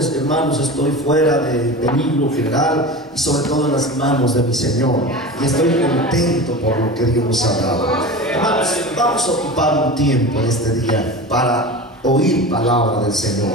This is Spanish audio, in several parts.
yo, hermanos, estoy fuera de peligro general y sobre todo en las manos de mi Señor. Y estoy contento por lo que Dios nos ha dado. Hermanos, vamos a ocupar un tiempo en este día para oír palabra del Señor.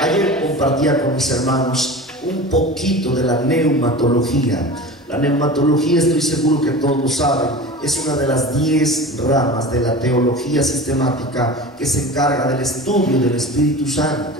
Ayer compartía con mis hermanos un poquito de la neumatología. La neumatología, estoy seguro que todos lo saben, es una de las 10 ramas de la teología sistemática que se encarga del estudio del Espíritu Santo.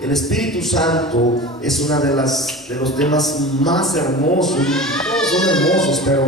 El Espíritu Santo es uno de los temas más hermosos, todos son hermosos, pero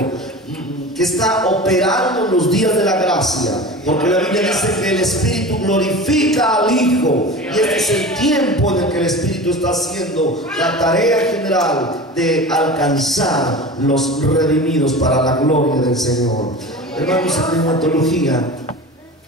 que está operando en los días de la gracia, porque la Biblia dice que el Espíritu glorifica al Hijo, y este es el tiempo en el que el Espíritu está haciendo la tarea general de alcanzar los redimidos para la gloria del Señor. Hermanos, en neumatología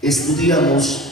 estudiamos,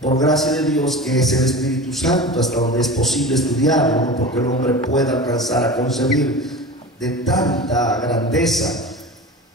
por gracia de Dios, que es el Espíritu Santo, hasta donde es posible estudiarlo, ¿no? Porque el hombre puede alcanzar a concebir de tanta grandeza.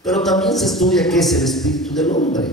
Pero también se estudia qué es el espíritu del hombre.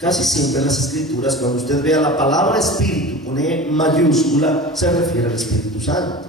Casi siempre en las Escrituras, cuando usted vea la palabra espíritu con E mayúscula, se refiere al Espíritu Santo.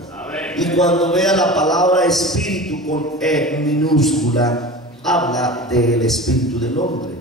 Y cuando vea la palabra espíritu con E minúscula, habla del espíritu del hombre,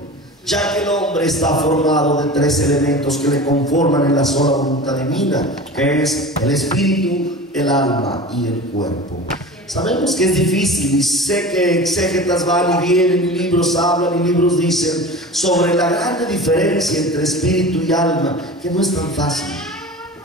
ya que el hombre está formado de 3 elementos que le conforman en la sola voluntad divina, que es el espíritu, el alma y el cuerpo. Sabemos que es difícil, y sé que exégetas van y vienen, y libros hablan y libros dicen sobre la grande diferencia entre espíritu y alma, que no es tan fácil.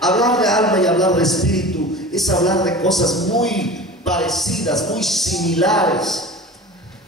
Hablar de alma y hablar de espíritu es hablar de cosas muy parecidas, muy similares.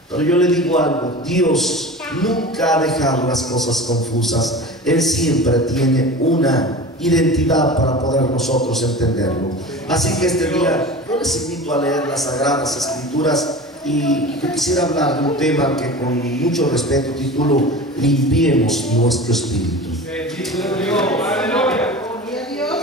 Pero yo le digo algo: Dios nunca ha dejado las cosas confusas. Él siempre tiene una identidad para poder nosotros entenderlo. Así que este día yo les invito a leer las Sagradas Escrituras, y yo quisiera hablar de un tema que con mucho respeto titulo Limpiemos nuestro espíritu.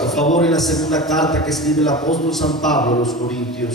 Por favor, en la segunda carta que escribe el apóstol San Pablo a los Corintios,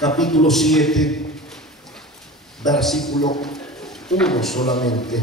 capítulo 7, versículo 1 solamente.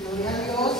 Gloria a Dios.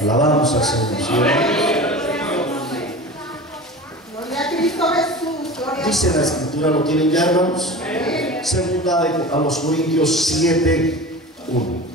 Alabamos al Señor. Gloria a Cristo Jesús. Dice la Escritura, ¿lo tienen ya, hermanos? Segunda a los Corintios 7, 1.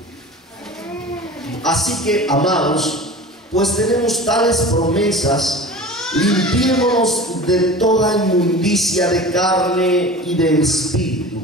Así que, amados, pues tenemos tales promesas, limpiémonos de toda inmundicia de carne y de espíritu,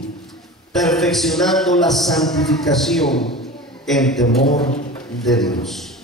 perfeccionando la santificación en temor de Dios.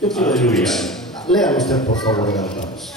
Yo quiero ayudarles. Léalo usted, por favor, hermanos.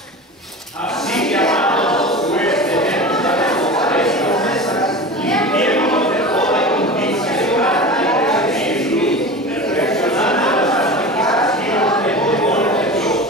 Así que, amados, pues tenemos tales promesas, limpiémonos de toda inmundicia de carne y espíritu, perfeccionando la santificación en temor de Dios.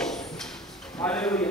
Aleluya.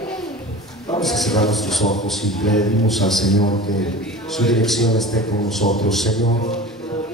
Vamos a cerrar nuestros ojos y le pedimos al Señor que su dirección esté con nosotros. Señor,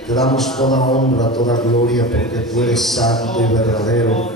te damos toda honra, toda gloria, porque tú eres santo y verdadero,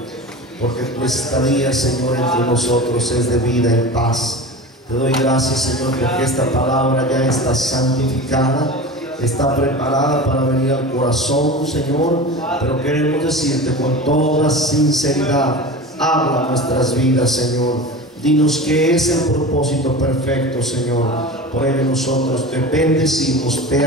porque tu estadía, Señor, entre nosotros es de vida y paz. Te doy gracias, Señor, porque esta palabra ya está santificada, está preparada para venir al corazón, Señor, pero queremos decirte con toda sinceridad: habla nuestras vidas, Señor. Dinos qué es el propósito perfecto, Señor. Por ello nosotros te bendecimos, te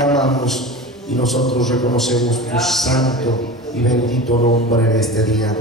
amamos, y nosotros reconocemos tu santo y bendito nombre en este día.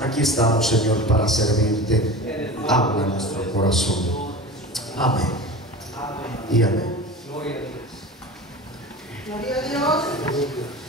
Aquí estamos, Señor, para servirte. Habla en nuestro corazón. Amén. Y amén. Gloria a Dios.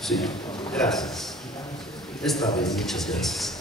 Sí, gracias. Está bien, muchas gracias.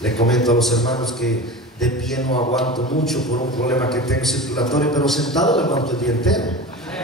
Le comento a los hermanos que de pie no aguanto mucho por un problema que tengo circulatorio, pero sentado le aguanto el día entero.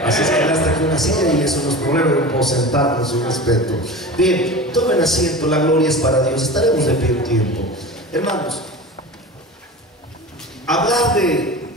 Así es que hasta aquí una silla, y eso no es problema, no puedo sentar con su respeto. Bien, tomen asiento, la gloria es para Dios. Estaremos de pie un tiempo. Hermanos, hablar de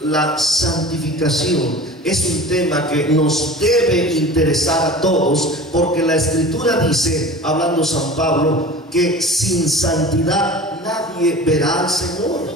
la santificación es un tema que nos debe interesar a todos, porque la Escritura dice, hablando San Pablo, que sin santidad nadie verá al Señor.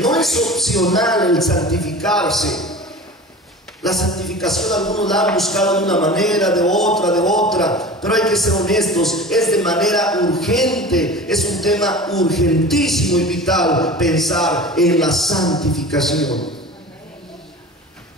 No es opcional el santificarse. La santificación algunos la han buscado de una manera, de otra, pero hay que ser honestos, es de manera urgente, es un tema urgentísimo y vital pensar en la santificación.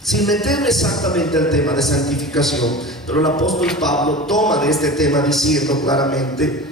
Sin meterme exactamente al tema de santificación, pero el apóstol Pablo toma de este tema diciendo claramente: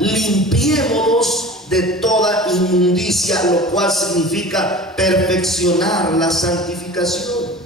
limpiémonos de toda inmundicia, lo cual significa perfeccionar la santificación.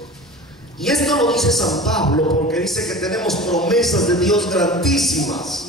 Y esto lo dice San Pablo porque dice que tenemos promesas de Dios grandísimas.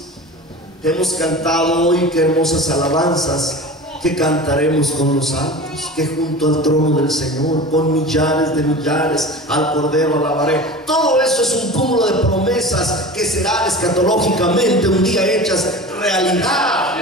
Hemos cantado hoy, qué hermosas alabanzas, que cantaremos con los santos, que junto al trono del Señor, con millares de millares, al Cordero alabaré. Todo eso es un cúmulo de promesas que serán escatológicamente un día hechas realidad.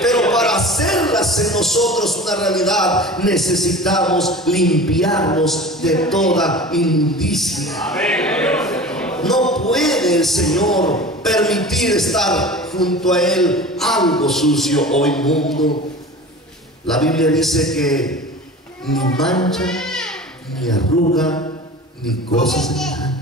Pero para hacerlas en nosotros una realidad, necesitamos limpiarnos de toda inmundicia. No puede el Señor permitir estar junto a Él algo sucio o inmundo. La Biblia dice que ni mancha, ni arruga, ni cosa semejante.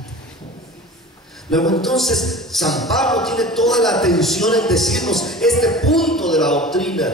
Luego entonces San Pablo tiene toda la atención en decirnos este punto de la doctrina.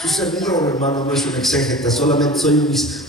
Su servidor, hermano, no es un exégeta, solamente soy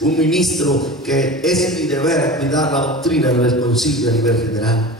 un ministro que es mi deber cuidar la doctrina en el concilio a nivel general.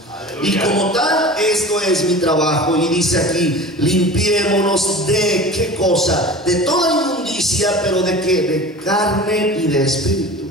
Y como tal, esto es mi trabajo. Y dice aquí: limpiémonos de ¿qué cosa? De toda inmundicia, pero ¿de qué? De carne y de espíritu.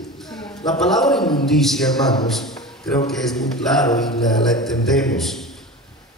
La palabra inmundicia, hermanos, creo que es muy claro y la entendemos.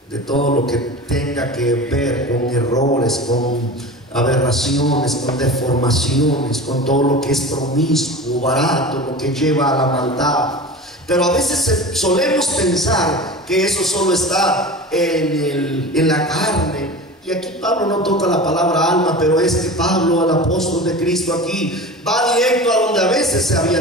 De todo lo que tenga que ver con errores, con aberraciones, con deformaciones, con todo lo que es promiscuo, barato, lo que lleva a la maldad. Pero a veces solemos pensar que eso solo está en la carne. Y aquí Pablo no toca la palabra alma, pero es que Pablo, el apóstol de Cristo, aquí va directo a donde a veces se había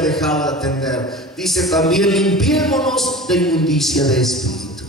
dejado de atender. Dice también: limpiémonos de inmundicia de espíritu.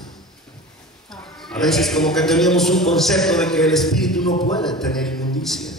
A veces como que teníamos un concepto de que el espíritu no puede tener inmundicia.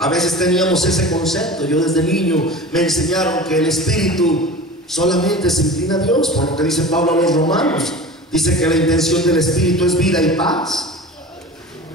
A veces teníamos ese concepto. Yo desde niño me enseñaron que el espíritu solamente se inclina a Dios, por lo que dice Pablo a los romanos. Dice que la intención del espíritu es vida y paz.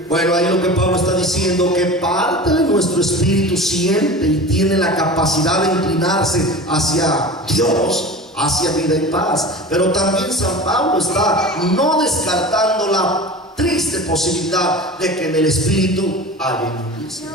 Bueno, ahí lo que Pablo está diciendo, que parte de nuestro espíritu siente y tiene la capacidad de inclinarse hacia Dios, hacia vida y paz. Pero también San Pablo está no descartando la triste posibilidad de que en el espíritu haya inmundicia.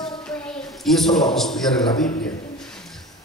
Y eso lo vamos a estudiar en la Biblia.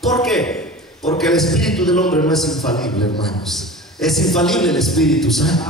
¿Por qué? Porque el espíritu del hombre no es infalible, hermanos. Es infalible el Espíritu Santo.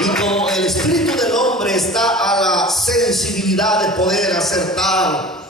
Y como el espíritu del hombre está a la sensibilidad de poder acertar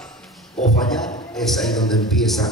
o fallar, es ahí donde empieza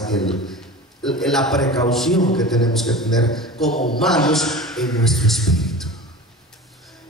la precaución que tenemos que tener como humanos en nuestro espíritu.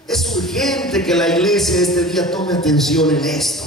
Es urgente que la iglesia este día tome atención en esto.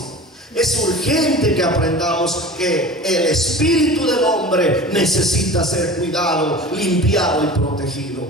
Es urgente que aprendamos que el espíritu del hombre necesita ser cuidado, limpiado y protegido.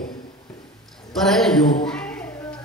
Para ello,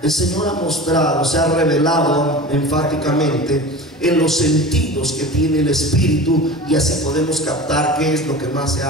el Señor ha mostrado, se ha revelado enfáticamente en los sentidos que tiene el espíritu, y así podemos captar qué es lo que más se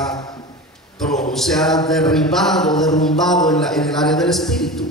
ha derrumbado en el área del espíritu.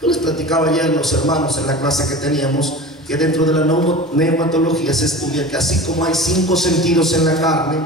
Yo les platicaba ayer los hermanos en la clase que teníamos que dentro de la neumatología se estudia que así como hay 5 sentidos en la carne,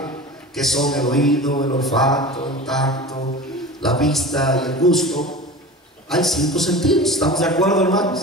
que son el oído, el olfato, el tacto, la vista y el gusto, hay 5 sentidos. ¿Estamos de acuerdo, hermanos?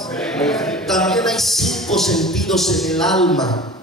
También hay 5 sentidos en el alma.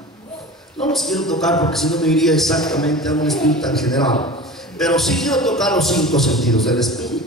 No los quiero tocar porque si no me iría exactamente a un estudio tan general, pero sí quiero tocar los 5 sentidos del espíritu.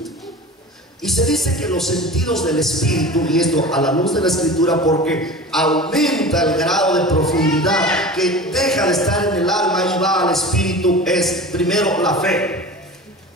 Y se dice que los sentidos del espíritu, y esto a la luz de la escritura, porque aumenta el grado de profundidad que deja de estar en el alma y va al espíritu, es primero la fe.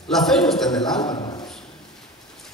La fe no está en el alma, hermanos.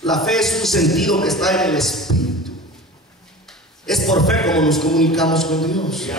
La fe es un sentido que está en el espíritu. Es por fe como nos comunicamos con Dios.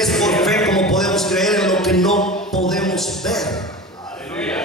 Es por fe como podemos creer en lo que no podemos ver.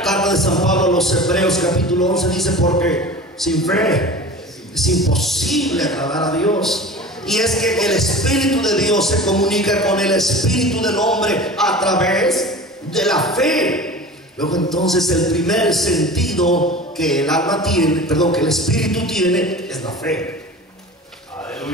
Carta de San Pablo a los Hebreos capítulo 11 dice: porque sin fe es imposible agradar a Dios. Y es que el Espíritu de Dios se comunica con el espíritu del hombre a través de la fe. Luego entonces el primer sentido que el alma tiene, perdón, que el espíritu tiene, es la fe.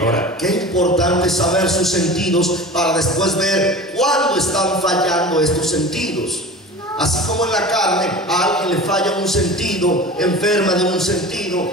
Ahora, qué importante saber sus sentidos para después ver cuándo están fallando estos sentidos. Así como en la carne, a alguien le falla un sentido, enferma de un sentido,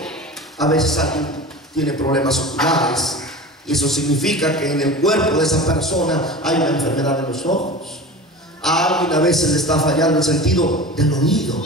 a veces alguien tiene problemas oculares, y eso significa que en el cuerpo de esa persona hay una enfermedad de los ojos. A alguien a veces le está fallando el sentido del oído.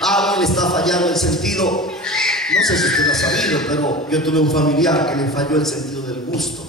A alguien le está fallando el sentido, no sé si usted lo ha sabido, pero yo tuve un familiar que le falló el sentido del gusto.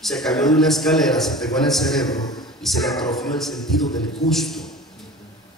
Se cayó de una escalera, se pegó en el cerebro y se le atrofió el sentido del gusto.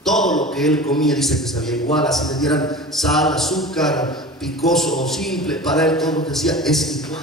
Todo lo que él comía, dice que sabía igual, así le dieran sal, azúcar, picoso o simple, para él todo lo que decía es igual.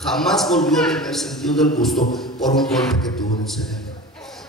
Jamás volvió a tener el sentido del gusto por un golpe que tuvo en el cerebro.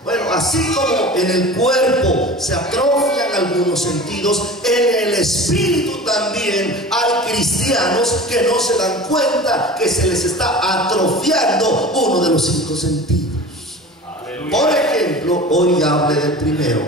Bueno, así como en el cuerpo se atrofian algunos sentidos, en el espíritu también hay cristianos que no se dan cuenta que se les está atrofiando uno de los 5 sentidos. Aleluya. Por ejemplo, hoy hable del primero,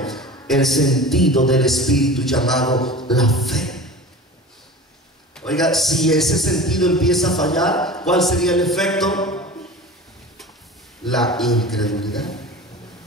el sentido del espíritu llamado la fe. Oiga, si ese sentido empieza a fallar, ¿cuál sería el efecto? La incredulidad.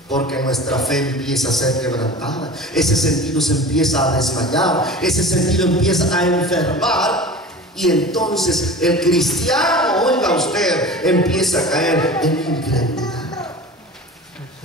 Porque nuestra fe empieza a ser quebrantada, ese sentido se empieza a desmayar, ese sentido empieza a enfermar, y entonces el cristiano, oiga usted, empieza a caer en incredulidad.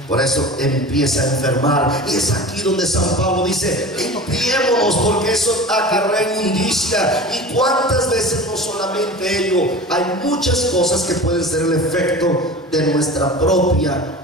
Por eso empieza a enfermar, y es aquí donde San Pablo dice: limpiémonos, porque eso acarrea inmundicia. Y cuántas veces, no solamente ello, hay muchas cosas que pueden ser el efecto de nuestra propia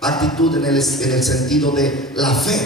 actitud en el sentido de la fe.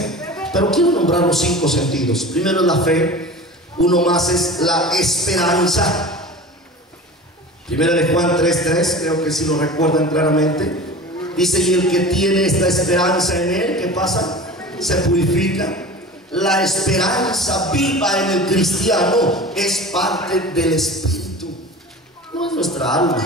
Pero quiero nombrar los 5 sentidos. Primero es la fe, uno más es la esperanza. Primero de Juan 3:3, creo que si lo recuerdan claramente, dice: y el que tiene esta esperanza en él, ¿qué pasa? Se purifica. La esperanza viva en el cristiano es parte del espíritu, no es nuestra alma.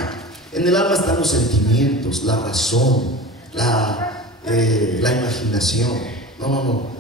En el alma están los sentimientos, la razón, la imaginación. No.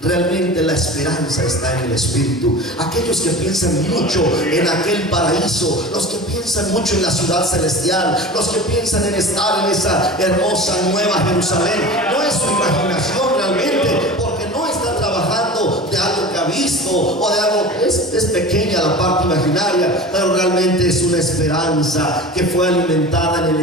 Realmente la esperanza está en el espíritu. Aquellos que piensan mucho en aquel paraíso, los que piensan mucho en la ciudad celestial, los que piensan en estar en esa hermosa nueva Jerusalén, no es su imaginación realmente, porque no está trabajando de algo que ha visto o de algo que es pequeña la parte imaginaria, pero realmente es una esperanza que fue alimentada en el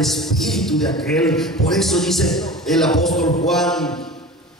espíritu de aquel. Por eso dice el apóstol Juan: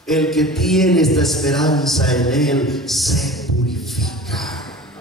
el que tiene esta esperanza en él se purifica.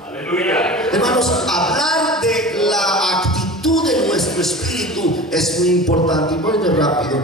Aleluya. Hermanos, hablar de la actitud de nuestro espíritu es muy importante. Y voy de rápido.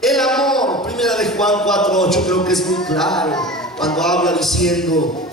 El amor, primera de Juan 4:8, creo que es muy claro cuando habla diciendo: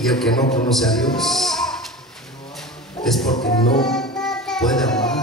y el que no conoce a Dios es porque no puede amar.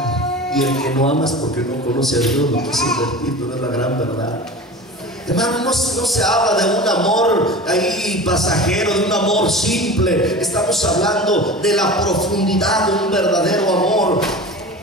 Y el que no ama es porque no conoce a Dios. Lo quise invertir, pero es la gran verdad. Hermano, no se habla de un amor ahí pasajero, de un amor simple. Estamos hablando de la profundidad de un verdadero amor.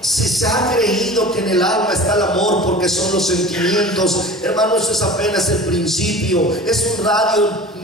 Si se ha creído que en el alma está el amor porque son los sentimientos, hermano, eso es apenas el principio. Es un radio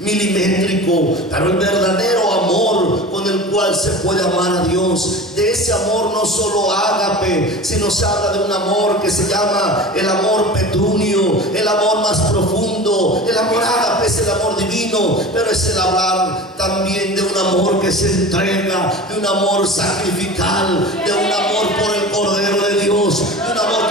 milimétrico, pero el verdadero amor con el cual se puede amar a Dios, de ese amor no solo ágape, sino se habla de un amor que se llama el amor petrunio, el amor más profundo. El amor ágape es el amor divino, pero es el hablar también de un amor que se entrega, de un amor sacrificial, de un amor por el Cordero de Dios, de un amor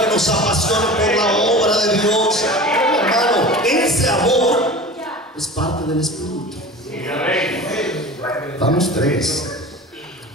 que nos apasiona por la obra de Dios. Hermano, ese amor es parte del espíritu. Vamos, 3: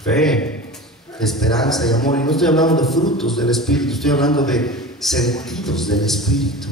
fe, esperanza y amor. Y no estoy hablando de frutos del espíritu, estoy hablando de sentidos del espíritu.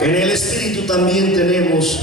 En el espíritu también tenemos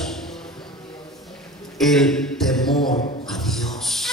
el temor a Dios.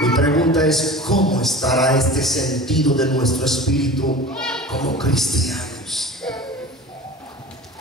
Mi pregunta es: ¿cómo estará este sentido de nuestro espíritu como cristianos?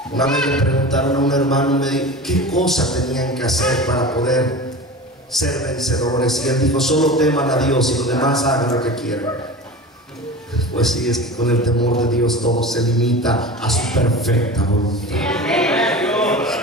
Una vez le preguntaron a un hermano, me dijo, ¿qué cosa tenían que hacer para poder ser vencedores? Y él dijo: solo teman a Dios y los demás hagan lo que quieran. Pues sí, es que con el temor de Dios todo se limita a su perfecta voluntad.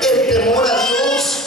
El temor a Dios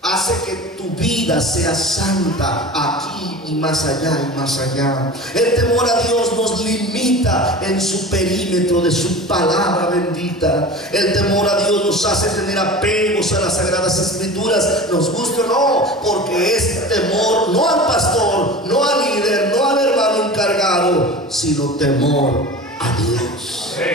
hace que tu vida sea santa aquí y más allá y más allá. El temor a Dios nos limita en su perímetro de su palabra bendita. El temor a Dios nos hace tener apegos a las sagradas escrituras, nos guste o no, porque es temor no al pastor, no al líder, no al hermano encargado, sino temor a Dios.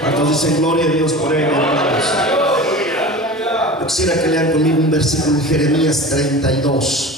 ¿Cuántos dicen gloria a Dios por ello, hermanos? Yo quisiera que lean conmigo un versículo en Jeremías 32.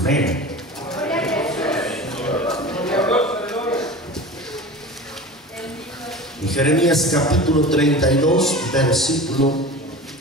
Amén. En Jeremías capítulo 32, versículo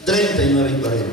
39 y 40.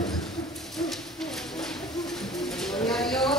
Gloria a Dios.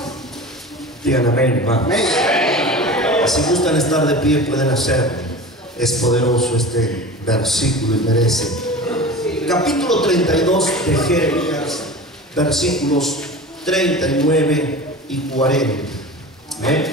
Digan amén, hermano. Si gustan estar de pie, pueden hacerlo. Es poderoso este versículo y merece. Capítulo 32 de Jeremías, versículos 39 y 40. ¿Ven?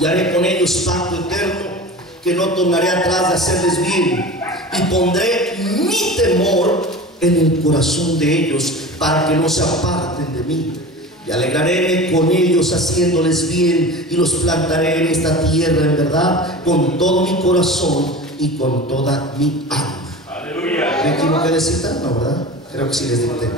Y haré con ellos pacto eterno, que no tornaré atrás de hacerles bien, y pondré mi temor en el corazón de ellos, para que no se aparten de mí. Y alegraréme con ellos haciéndoles bien, y los plantaré en esta tierra en verdad, con todo mi corazón y con toda mi alma. Aleluya. ¿Me equivoqué de cita? No, ¿verdad? Creo que sí les dicté.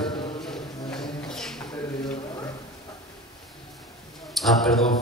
Perdón,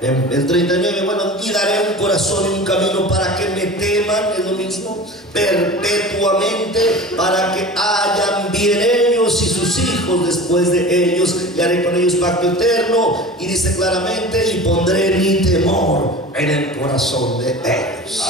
el 39, bueno, y daré un corazón y un camino para que me teman, es lo mismo, perpetuamente, para que hayan bien ellos y sus hijos después de ellos, y haré con ellos pacto eterno, y dice claramente, y pondré mi temor en el corazón de ellos.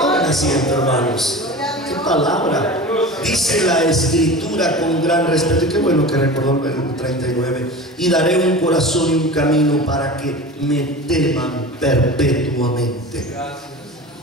Tomen asiento, hermanos. ¿Qué palabra? Dice la escritura con gran respeto, y qué bueno que recordó el 39, y daré un corazón y un camino para que me teman perpetuamente.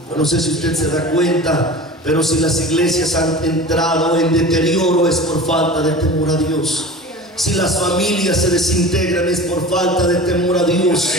Yo no sé si usted se da cuenta, pero si las iglesias han entrado en deterioro es por falta de temor a Dios. Si las familias se desintegran es por falta de temor a Dios.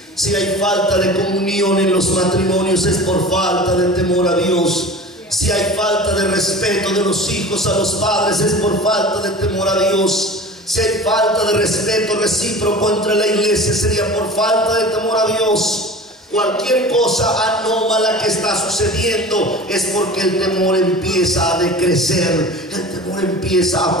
Si hay falta de comunión en los matrimonios es por falta de temor a Dios. Si hay falta de respeto de los hijos a los padres es por falta de temor a Dios. Si hay falta de respeto recíproco entre la iglesia sería por falta de temor a Dios. Cualquier cosa anómala que está sucediendo es porque el temor empieza a decrecer. El temor empieza a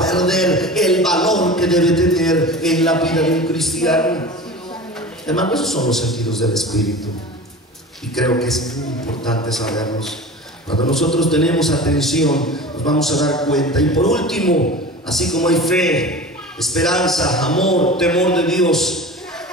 perder el valor que debe tener en la vida de un cristiano. Hermano, esos son los sentidos del Espíritu, y creo que es muy importante saberlos. Cuando nosotros tenemos atención, nos vamos a dar cuenta. Y por último, así como hay fe, esperanza, amor, temor de Dios,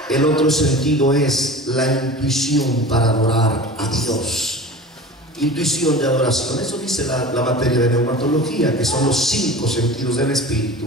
el otro sentido es la intuición para adorar a Dios. Intuición de adoración, eso dice la materia de neumatología, que son los 5 sentidos del Espíritu.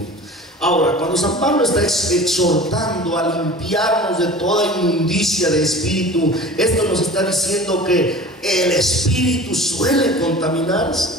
Ahora, cuando San Pablo está exhortando a limpiarnos de toda inmundicia de espíritu, esto nos está diciendo que el espíritu suele contaminarse,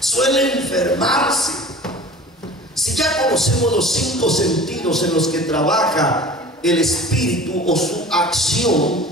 suele enfermarse. Si ya conocemos los 5 sentidos en los que trabaja el espíritu o su acción,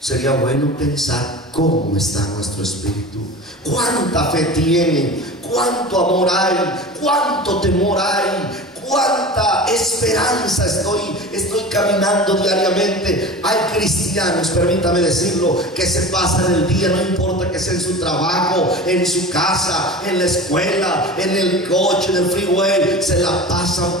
sería bueno pensar cómo está nuestro espíritu, cuánta fe tiene, cuánto amor hay, cuánto temor hay, cuánta esperanza estoy caminando diariamente. Hay cristianos, permítame decirlo, que se pasan el día, no importa que sea en su trabajo, en su casa, en la escuela, en el coche, en el freeway, se la pasan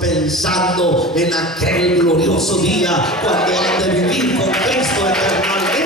pensando en aquel glorioso día cuando han de vivir con Cristo eternamente.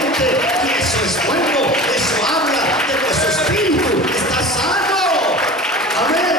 Y eso es bueno, eso habla de que su espíritu está sano. Amén.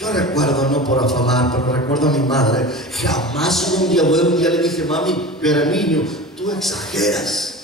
Yo recuerdo, no por afamar, pero recuerdo a mi madre. Jamás un día le dije: mami, yo era niño, tú exageras.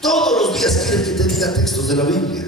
Todos los días quieres que te diga textos de la Biblia.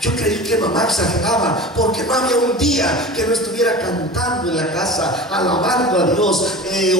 Yo creí que mamá exageraba, porque no había un día que no estuviera cantando en la casa, alabando a Dios,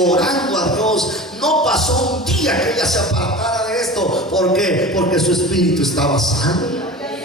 orando a Dios. No pasó un día que ella se apartara de esto. ¿Por qué? Porque su espíritu estaba sano.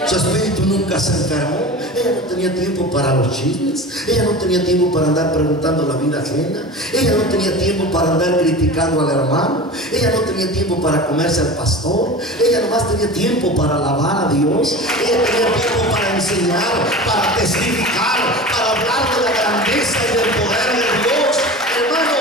Su espíritu nunca se enfermó. Ella Ella no tenía tiempo para los chismes. Ella no tenía tiempo para andar preguntando la vida ajena. Ella no tenía tiempo para andar criticando al hermano. Ella no tenía tiempo para comerse al pastor. Ella nomás tenía tiempo para alabar a Dios. Ella tenía tiempo para enseñar, para testificar, para hablar de la grandeza y del poder de Dios. Hermano,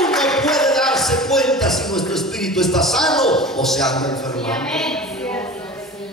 uno puede darse cuenta si nuestro espíritu está sano o se anda enfermando.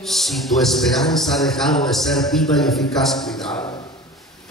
Si tu esperanza ha dejado de ser viva y eficaz, cuidado.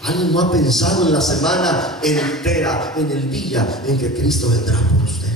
¿Alguien no ha pensado en la semana entera, en el día en que Cristo vendrá por usted?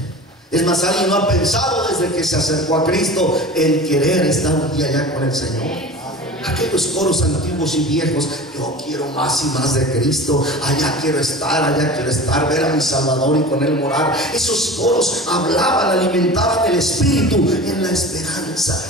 Es más, alguien no ha pensado desde que se acercó a Cristo el querer estar un día ya con el Señor. Aquellos coros antiguos y viejos: yo quiero más y más de Cristo, allá quiero estar, ver a mi Salvador y con Él morar. Esos coros hablaban, alimentaban el espíritu en la esperanza.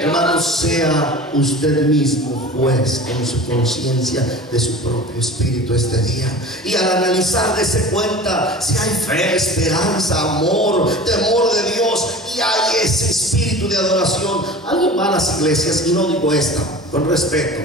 Hermano, sea usted mismo juez con su conciencia de su propio espíritu este día, y al analizar dése cuenta si hay fe, esperanza, amor, temor de Dios, y hay ese espíritu de adoración. Alguien va a las iglesias, y no digo esta con respeto,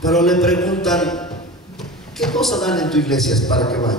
pero le preguntan: ¿qué cosa dan en tu iglesia para que vaya?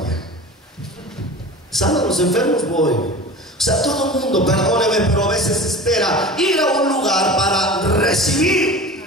¿Sana a los enfermos? Voy. O sea, todo el mundo, perdóneme, pero a veces espera ir a un lugar para recibir.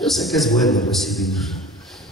Yo sé que es bueno recibir,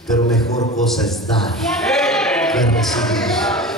pero mejor cosa es dar que recibir.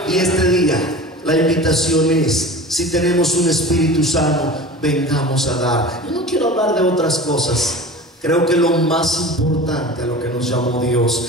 Y este día la invitación es: si tenemos un espíritu sano, vengamos a dar. Yo no quiero hablar de otras cosas. Creo que lo más importante a lo que nos llamó Dios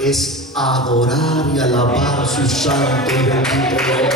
es adorar y alabar su santo y bendito nombre. Él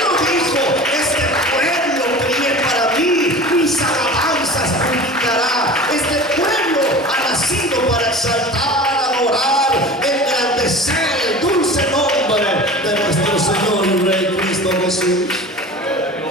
lo dijo: este pueblo pide para mí, mis alabanzas publicará. Este pueblo ha nacido para exaltar, adorar, engrandecer el dulce nombre de nuestro Señor y Rey Cristo Jesús.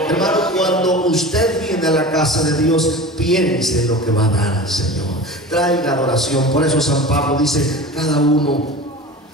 Hermano, cuando usted viene a la casa de Dios, piense en lo que va a dar al Señor. Traiga adoración. Por eso San Pablo dice: cada uno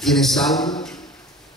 tiene salmo,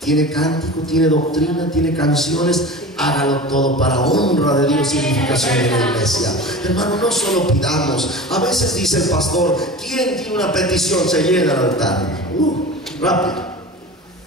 tiene cántico, tiene doctrina, tiene canciones, hágalo todo para honra de Dios y edificación de la iglesia. Hermano, no solo pidamos. A veces dice el pastor: ¿quién tiene una petición? Se llena el altar. Rápido.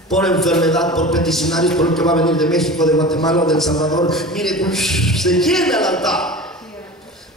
Por enfermedad, por peticionarios, por el que va a venir de México, de Guatemala o de El Salvador. Mire, se llena el altar.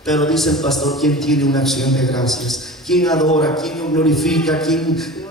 Pero dice el pastor: ¿quién tiene una acción de gracias? ¿Quién adora? ¿Quién lo glorifica? ¿Quién?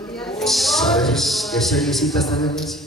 ¿Sabes qué seriecita está la iglesia?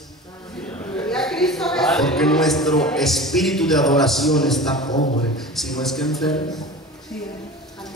Porque nuestro espíritu de adoración está pobre, si no es que enfermo.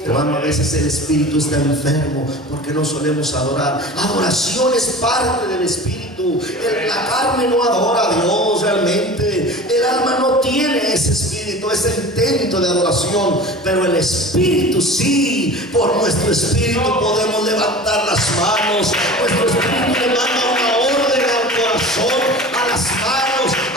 Hermano, a veces el espíritu está enfermo porque no solemos adorar. Adoración es parte del espíritu. La carne no adora a Dios realmente. El alma no tiene ese espíritu, ese intento de adoración. Pero el espíritu sí. Por nuestro espíritu podemos levantar las manos. Nuestro espíritu le manda una orden al corazón, a las manos, a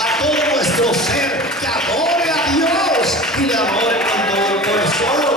todo nuestro ser, que adore a Dios y le adore con todo el corazón.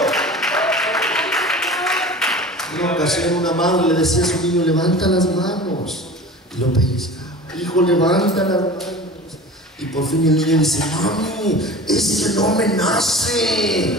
En una ocasión una madre le decía a su niño: levanta las manos. Y lo pellizcaba: hijo, levanta las manos. Y por fin el niño dice: mami, es que no me nace.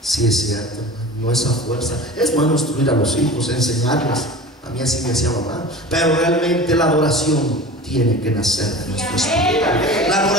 Sí, es cierto, hermano, no es a fuerza. Es bueno instruir a los hijos, enseñarles. A mí así me decía mamá. Pero realmente la adoración tiene que nacer de nuestro espíritu. La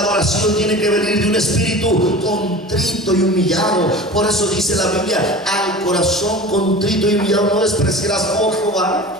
adoración tiene que venir de un espíritu contrito y humillado. Por eso dice la Biblia: al corazón contrito y humillado no despreciarás, oh Jehová.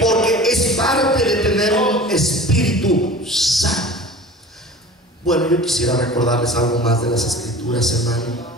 Porque es parte de tener un espíritu sano. Bueno, yo quisiera recordarles algo más de las Escrituras, hermano.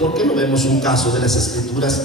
¿Por qué no vemos un caso de las Escrituras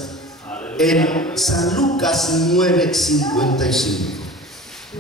en San Lucas 9:55?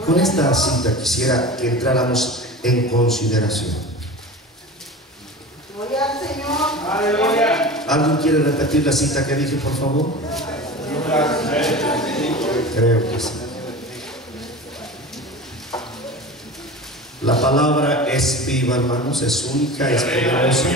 Con esta cita quisiera que entráramos en consideración. Gloria al Señor. Aleluya. ¿Alguien quiere repetir la cita que dije, por favor? Creo que sí. La palabra es viva, hermanos, es única, es poderosa,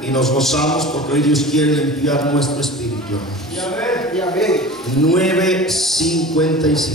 y nos gozamos porque hoy Dios quiere limpiar nuestro espíritu. 9:55.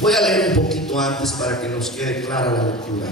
Voy a leer un poquito antes para que nos quede clara la lectura.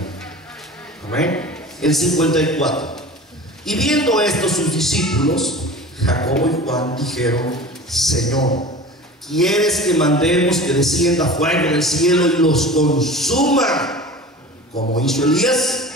Amén. El 54. Y viendo esto sus discípulos, Jacobo y Juan, dijeron: Señor, ¿quieres que mandemos que descienda fuego del cielo y los consuma, como hizo Elías?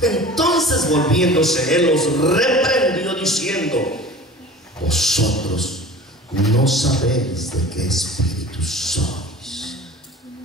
Entonces, volviéndose él, los reprendió diciendo: vosotros no sabéis de qué espíritu sois,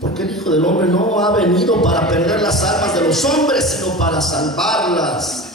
porque el Hijo del Hombre no ha venido para perder las almas de los hombres, sino para salvarlas.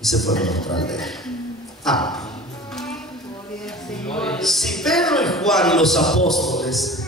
Y se fueron a otra aldea. Si Pedro y Juan, los apóstoles,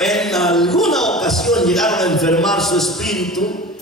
en alguna ocasión llegaron a enfermar su espíritu,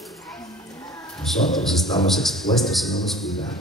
nosotros estamos expuestos si no nos cuidamos.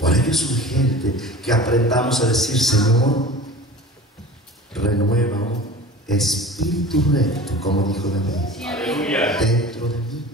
Por ello es urgente que aprendamos a decir: Señor, renueva un espíritu recto, como dijo David, dentro de mí.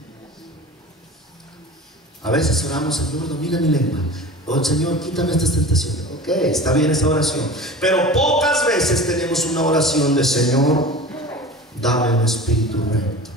A veces oramos: Señor, domina mi lengua. Oh, Señor, quítame estas tentaciones. Ok, está bien esa oración, pero pocas veces tenemos una oración de: Señor, dame un espíritu recto.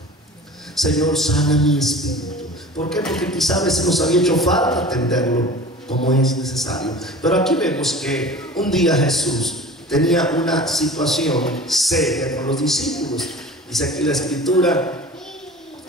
Señor, sana mi espíritu. ¿Por qué? Porque quizá a veces nos había hecho falta atenderlo como es necesario. Pero aquí vemos que un día Jesús tenía una situación seria con los discípulos. Dice aquí la escritura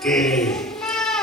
que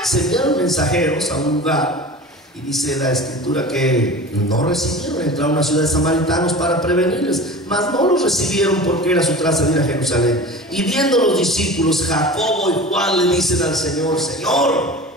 se enviaron mensajeros a un lugar, y dice la escritura que no recibieron entrar a una ciudad de samaritanos para prevenirles, mas no los recibieron porque era su traza de ir a Jerusalén. Y viendo los discípulos, Jacobo y Juan le dicen al Señor: Señor,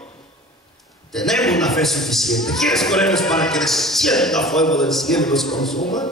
tenemos una fe suficiente. ¿Quieres que oremos para que descienda fuego del cielo y los consuma?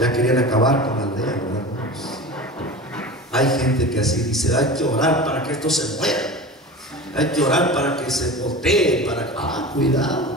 Ya querían acabar con la aldea, ¿verdad? Hay gente que así dice: hay que orar para que esto se muera, hay que orar para que se voltee, para... cuidado.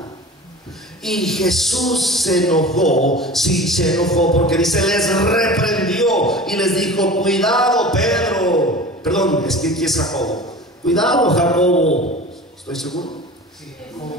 Y Jesús se enojó, sí, se enojó, porque dice: les reprendió y les dijo: cuidado, Pedro. Perdón, es que aquí es Jacobo. Cuidado, Jacobo. ¿Estoy seguro?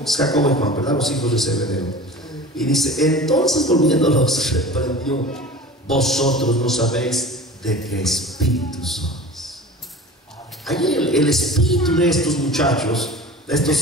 Es Jacobo y Juan, ¿verdad? Los hijos de Zebedeo. Y dice: entonces, volviéndolos, reprendió: vosotros no sabéis de qué espíritu sois. Ahí el espíritu de estos muchachos, de estos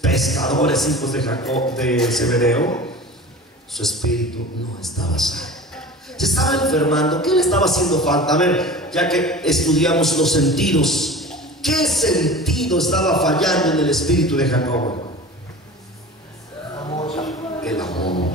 pescadores, hijos de Jacob, de Zebedeo, su espíritu no estaba sano. Se estaba enfermando. ¿Qué le estaba haciendo falta? A ver, ya que estudiamos los sentidos, ¿qué sentido estaba fallando en el espíritu de Jacob? El amor.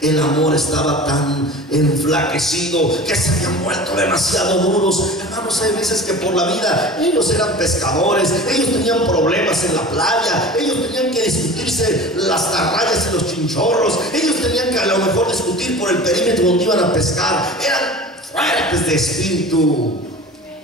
El amor estaba tan enflaquecido que se habían vuelto demasiado duros. Hermanos, hay veces que por la vida ellos eran pescadores, ellos tenían problemas en la playa, ellos tenían que discutirse las tarrayas y los chinchorros, ellos tenían que a lo mejor discutir por el perímetro donde iban a pescar. Eran fuertes de espíritu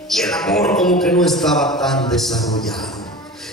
y el amor como que no estaba tan desarrollado.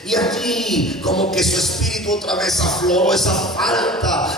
Y aquí como que su espíritu otra vez afloró esa falta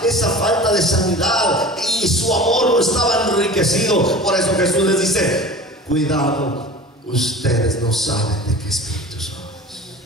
de sanidad, y su amor no estaba enriquecido. Por eso Jesús les dice: cuidado, ustedes no saben de qué espíritu somos.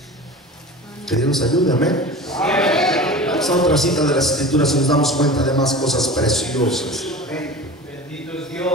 Que Dios nos ayude, amén. Vamos a otra cita de las escrituras y nos damos cuenta de más cosas preciosas. Bendito es Dios.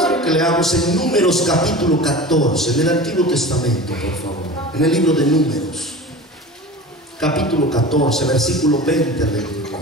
Quiero que leamos en Números capítulo 14, en el Antiguo Testamento, por favor, en el libro de Números capítulo 14, versículo 20 al 24.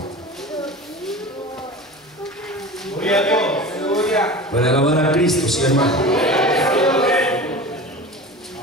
Gloria a Dios. Aleluya. Para alabar a Cristo, sí, hermano.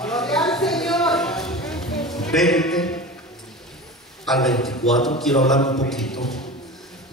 Gloria al Señor. 20 al 24. Quiero hablar un poquito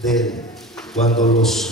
de cuando los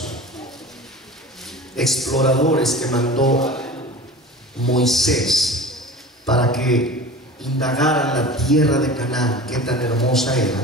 exploradores que mandó Moisés para que indagaran la tierra de Canaán, que tan hermosa era,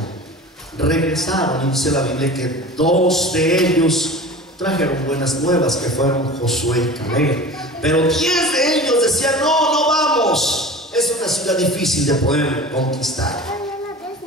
regresaron, y dice la Biblia que 2 de ellos trajeron buenas nuevas, que fueron Josué y Caleb, pero 10 de ellos decían: no vamos, es una ciudad difícil de poder conquistar,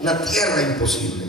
una tierra imposible.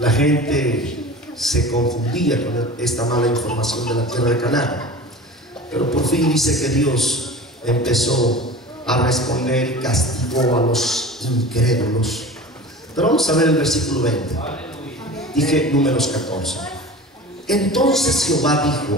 La gente se confundía con esta mala información de la tierra de Canaán, pero por fin dice que Dios empezó a responder y castigó a los incrédulos. Pero vamos a ver el versículo 20. Dije Números 14. Entonces Jehová dijo: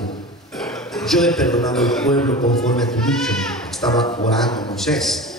yo he perdonado al pueblo conforme a tu dicho. Estaba orando Moisés.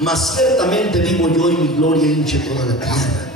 Mas ciertamente vivo yo y mi gloria hinche toda la tierra.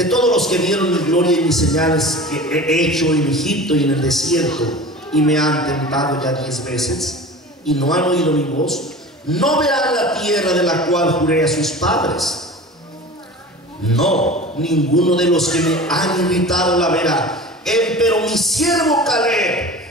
que todos los que vieron mi gloria y mis señales que he hecho en Egipto y en el desierto, y me han tentado ya 10 veces, y no han oído mi voz, no verán la tierra de la cual juré a sus padres. No, ninguno de los que me han irritado la verá. Pero mi siervo Caleb,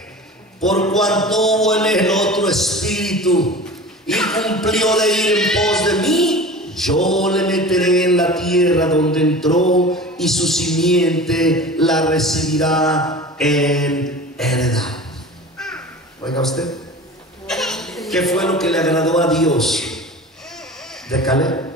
por cuanto hubo en él otro espíritu y cumplió de ir en pos de mí, yo le meteré en la tierra donde entró, y su simiente la recibirá en heredad. Oiga usted, ¿qué fue lo que le agradó a Dios de Caleb?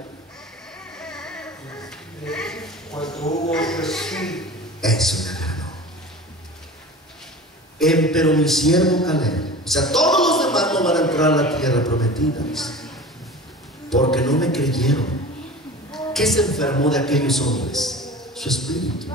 Cuando hubo otro espíritu. Eso le agradó. Pero mi siervo Caleb, o sea, todos los demás no van a entrar a la tierra prometida, porque no me creyeron. ¿Qué se enfermó de aquellos hombres? Su espíritu.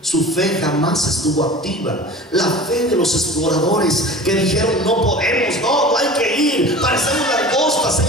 Su fe jamás estuvo activa. La fe de los exploradores que dijeron: no podemos, no hay que ir, parecemos langostas,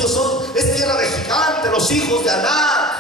es tierra de gigante, los hijos de Anak.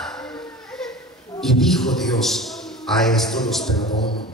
Y dijo Dios: a estos los perdono,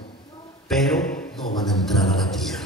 pero no van a entrar a la tierra.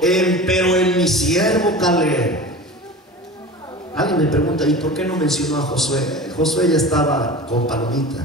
Pero en mi siervo Caleb. Alguien me pregunta: ¿y por qué no mencionó a Josué? Josué ya estaba con palomita.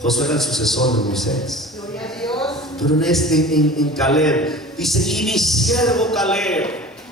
Josué era el sucesor de Moisés. Gloria a Dios. Pero en Caleb dice: y mi siervo Caleb,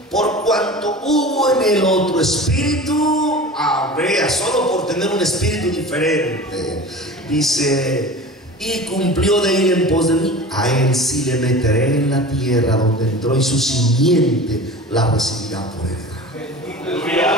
por cuanto hubo en el otro espíritu, vea, solo por tener un espíritu diferente, dice, y cumplió de ir en pos de mí, a él sí le meteré en la tierra donde entró, y su simiente la recibirá por heredad.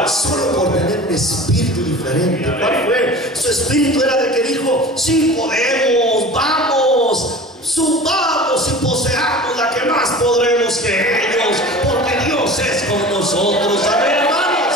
Solo por tener un espíritu diferente. ¿Cuál fue? Su espíritu era de que dijo: sí podemos, vamos, subamos y poseamos la que más podremos que ellos, porque Dios es con nosotros. Amén, hermanos.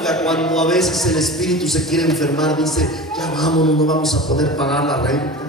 Oiga, cuando a veces el espíritu se quiere enfermar, dice: ya vámonos, no vamos a poder pagar la renta.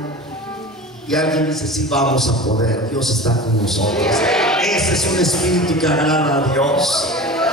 Y alguien dice: sí, vamos a poder, Dios está con nosotros. Ese es un espíritu que agrada a Dios.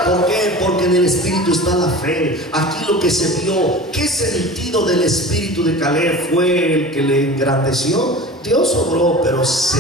¿Por qué? Porque en el espíritu está la fe. Aquí lo que se vio, ¿qué sentido del espíritu de Caleb fue el que le engrandeció? Dios obró, pero se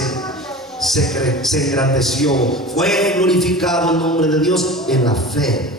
engrandeció. Fue glorificado el nombre de Dios en la fe.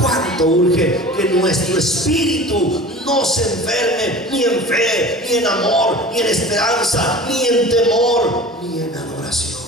¿Cuánto urge que nuestro espíritu no se enferme ni en fe, ni en amor, ni en esperanza, ni en temor, ni en adoración?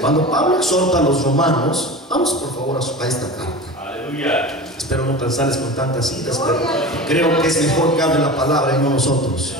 Cuando Pablo exhorta a los romanos, vamos por favor a esta carta. Aleluya. Espero no cansarles con tantas citas, pero creo que es mejor que hable la palabra y no nosotros.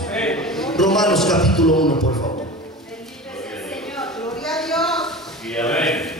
Romanos capítulo 1, por favor. Gloria a Dios. Y amén.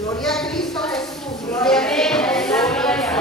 Gloria a Cristo Jesús. Gloria a Dios.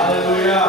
Aleluya.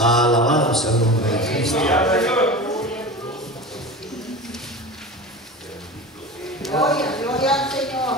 Alabado sea el nombre de Cristo. Gloria al Señor.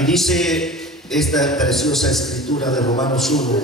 Y dice esta preciosa escritura de Romanos 1.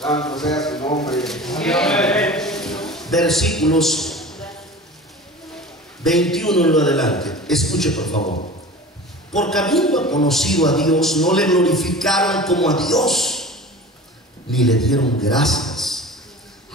Santo sea su nombre. Versículos 21 en lo adelante. Escuche por favor. Porque habiendo conocido a Dios, no le glorificaron como a Dios, ni le dieron gracias.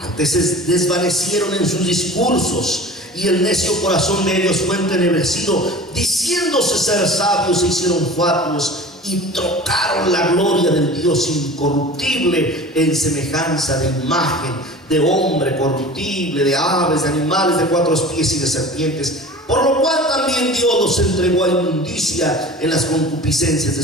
Antes se desvanecieron en sus discursos, y el necio corazón de ellos fue entenebrecido. Diciéndose ser sabios, se hicieron fatuos y trocaron la gloria del Dios incorruptible en semejanza de imagen de hombre corruptible, de aves, de animales de 4 pies y de serpientes. Por lo cual también Dios los entregó a inmundicia en las concupiscencias de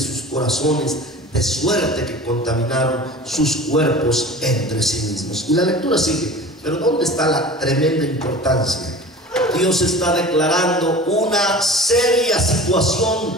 sus corazones, de suerte que contaminaron sus cuerpos entre sí mismos. Y la lectura sigue. Pero ¿dónde está la tremenda importancia? Dios está declarando una seria situación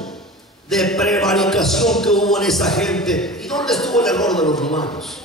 de prevaricación que hubo en esa gente. ¿Y dónde estuvo el error de los romanos?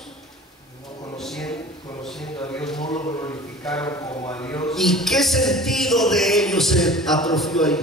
No conociendo a Dios, no lo glorificaron como a Dios. ¿Y qué sentido de ellos se atrofió ahí?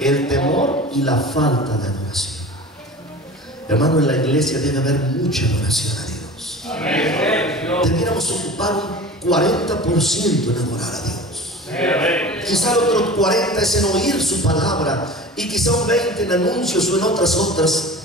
El temor y la falta de adoración. Hermano, en la iglesia debe haber mucha adoración a Dios. Amén. Debiéramos ocupar un 40% en adorar a Dios. quizá el otro 40 es en oír su palabra, y quizá un 20 en anuncios o en otras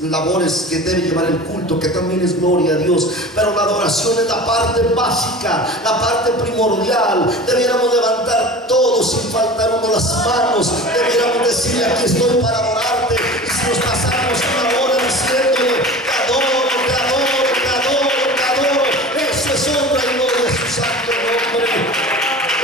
labores que debe llevar el culto, que también es gloria a Dios. Pero la adoración es la parte básica, la parte primordial. Debiéramos levantar todos sin faltar uno las manos. Debiéramos decirle: aquí estoy para adorarte. Y si nos pasamos una hora diciéndole: te adoro, te adoro, te adoro, te adoro, eso es honra y gloria a su santo nombre.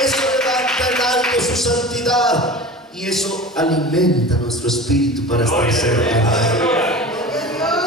Eso levanta en alto su santidad. Y eso alimenta nuestro espíritu para estar cerca de Él.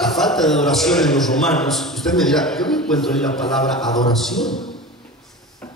La falta de adoración en los romanos, usted me dirá: yo no encuentro ahí la palabra adoración.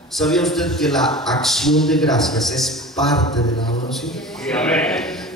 ¿Sabía usted que la acción de gracias es parte de la adoración?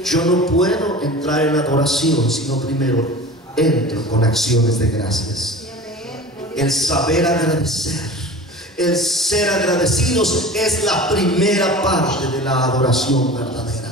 Yo no puedo entrar en adoración si no primero entro con acciones de gracias. El saber agradecer, el ser agradecidos es la primera parte de la adoración verdadera.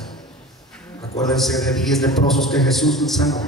Acuérdense de 10 leprosos que Jesús sanó.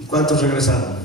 ¿Y cuántos regresaron?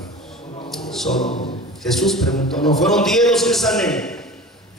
Solo. Jesús preguntó: ¿no fueron 10 los que sané?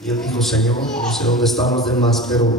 Y él dijo: Señor, no sé dónde están los demás, pero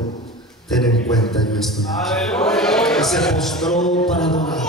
ten en cuenta, yo estoy aquí. Y se postró para adorarle.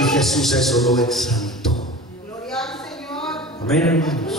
Y Jesús eso lo exaltó. Gloria al Señor. Amén, hermanos.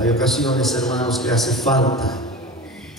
Hay ocasiones, hermanos, que hace falta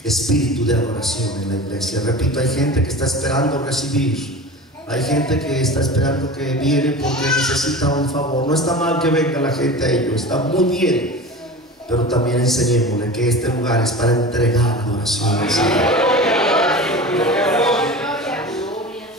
espíritu de adoración en la iglesia. Repito, hay gente que está esperando recibir. Hay gente que está esperando, que viene porque necesita un favor. No está mal que venga la gente a ello, está muy bien. Pero también enseñémosle que este lugar es para entregar adoración al Señor.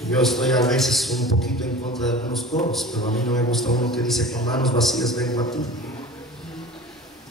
Yo estoy a veces un poquito en contra de algunos coros, pero a mí no me gusta uno que dice: con manos vacías vengo a ti.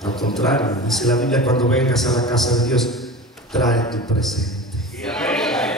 Al contrario, dice la Biblia: cuando vengas a la casa de Dios, trae tu presente.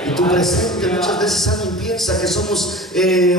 Y tu presente, muchas veces alguien piensa que somos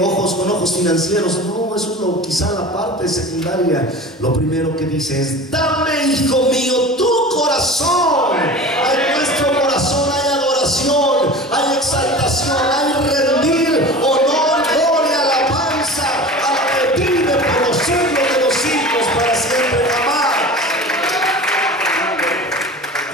ojos con ojos financieros. No, eso es quizá la parte secundaria. Lo primero que dice es: dame, hijo mío, tu corazón. En nuestro corazón hay adoración, hay exaltación, hay rendir honor, gloria, alabanza a la que vive por los siglos de los siglos, para siempre jamás.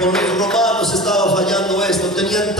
Con los romanos estaba fallando esto. Tenían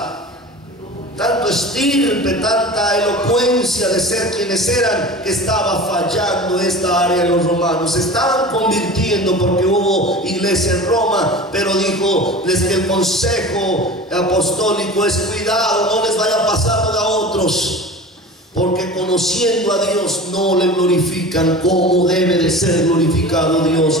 tanto estirpe, tanta elocuencia de ser quienes eran, que estaba fallando esta área de los romanos. Se estaban convirtiendo porque hubo iglesia en Roma, pero dijo desde el consejo apostólico: es cuidado, no les vaya pasando a otros, porque conociendo a Dios no le glorifican como debe de ser glorificado Dios.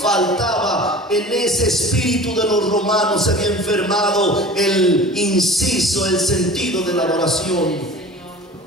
Faltaba en ese espíritu de los romanos, se había enfermado el inciso, el sentido de la adoración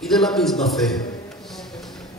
y de la misma fe.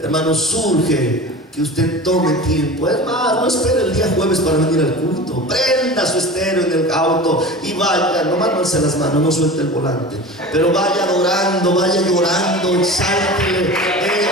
Hermanos, surge que usted tome tiempo. Es más, no espere el día jueves para venir al culto. Prenda su estéreo en el auto y vaya, no alce las manos, no suelte el volante, pero vaya adorando, vaya llorando, exáltele,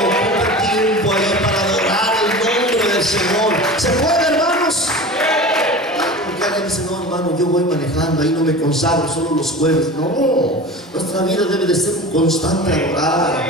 ocupe tiempo ahí para adorar el nombre del Señor. ¿Se puede, hermanos? Porque alguien dice: no, hermano, yo voy manejando, ahí no me consagro, solo los jueves. No, nuestra vida debe de ser un constante adorar,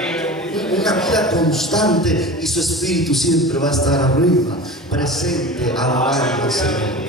una vida constante, y su espíritu siempre va a estar arriba, presente, adorando al Señor.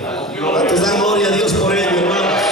¿Cuántos dan gloria a Dios por ello, hermanos?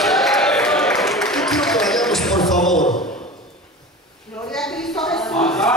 Yo quiero que vayamos, por favor, Gloria a Cristo Jesús.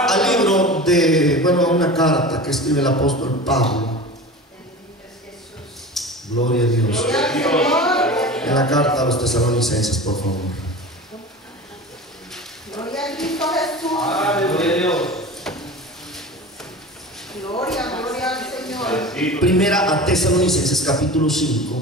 al libro de, a una carta que escribe el apóstol Pablo. Gloria a Dios. En la carta a los tesalonicenses, por favor. Gloria a Cristo Jesús. Gloria al Señor. Primera a Tesalonicenses, capítulo 5.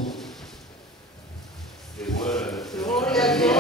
Gloria a Dios.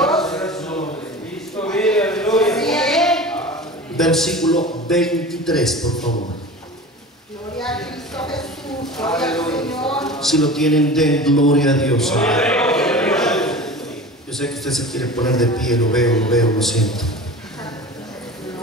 Versículo 23, por favor. Gloria a Cristo Jesús. Gloria al Señor. Si lo tienen, den gloria a Dios. Yo sé que usted se quiere poner de pie, lo veo, lo siento.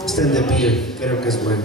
Estén de pie, creo que es bueno.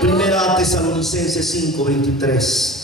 Primera Tesalonicenses 5:23.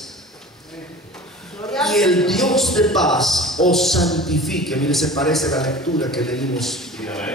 Y el Dios de paz os santifique. Mire, se parece a la lectura que leímos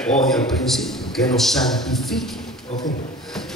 hoy al principio, que nos santifique. Okay.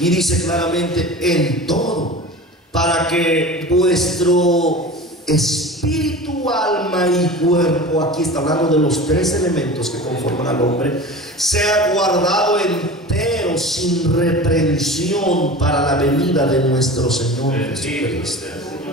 Y dice claramente: en todo, para que vuestro espíritu, alma alma y cuerpo, aquí está hablando de los tres elementos que conforman al hombre, sea guardado entero sin reprensión para la venida de nuestro Señor Jesucristo.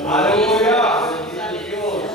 Aleluya.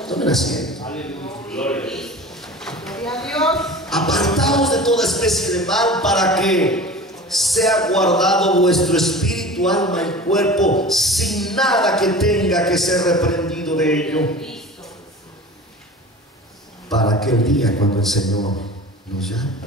Tomen asiento. Gloria a Dios. Apartaos de toda especie de mal, para que sea guardado vuestro espíritu, alma y cuerpo sin nada que tenga que ser reprendido de ello, para aquel día cuando el Señor nos llame.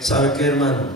¿Sabe qué, hermano?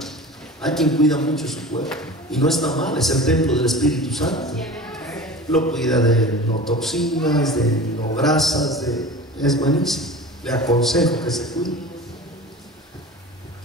Hay quien cuida mucho su cuerpo y no está mal, es el templo del Espíritu Santo. Lo cuida de no toxinas, de no grasas, es buenísimo. Le aconsejo que se cuide.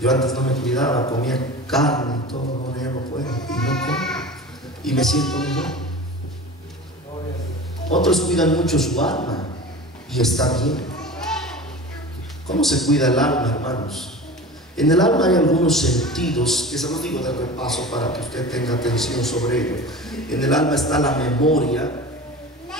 Yo antes no me cuidaba, comía carne y todo, ahora ya no puedo y no como y me siento mejor. Otros cuidan mucho su alma y está bien. ¿Cómo se cuida el alma, hermanos? En el alma hay algunos sentidos, que se los digo de repaso para que usted tenga atención sobre ello. En el alma está la memoria,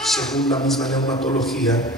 según la misma neumatología,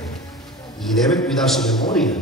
y debe cuidar su memoria.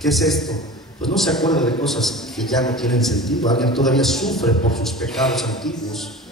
¿Qué es esto? Pues no se acuerde de cosas que ya no tienen sentido. Alguien todavía sufre por sus pecados antiguos.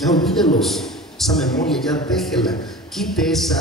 Ya olvídelos. Esa memoria ya déjela. Quite ese,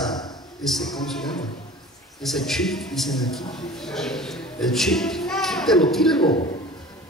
¿cómo se llama? Ese chip, dicen aquí. El chip, quítelo, tírelo.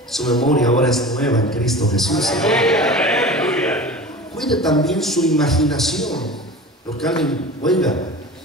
Su memoria ahora es nueva en Cristo Jesús. Cuide también su imaginación. Porque alguien, oiga,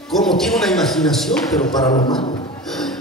¿cómo tiene una imaginación, pero para lo malo?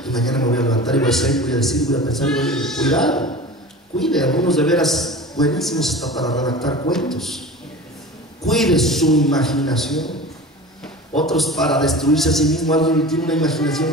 Y mañana me voy a levantar y voy a hacer, voy a decir, voy a pensar, cuidado. Cuide, algunos de veras buenísimos hasta para redactar cuentos. Cuide su imaginación. Otros para destruirse a sí mismo. Alguien tiene una imaginación,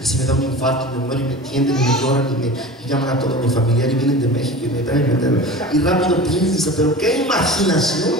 y si me da un infarto y me muero y me tienden y me lloran y llaman a todo mi familiar y vienen de México y me traen y rápido piensa, pero qué imaginación.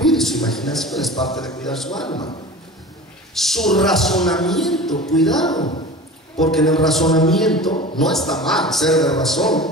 Cuide su imaginación, es parte de cuidar su alma. Su razonamiento, cuidado, porque en el razonamiento no está mal ser de razón,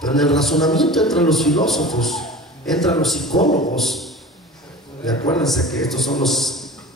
pero en el razonamiento entran los filósofos, entran los psicólogos. Y acuérdense que estos son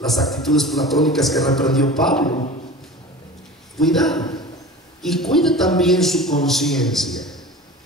las actitudes platónicas que reprendió Pablo. Cuidado. Y cuide también su conciencia,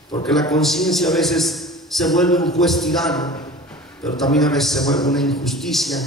porque la conciencia a veces se vuelve un juez tirano, pero también a veces se vuelve una injusticia.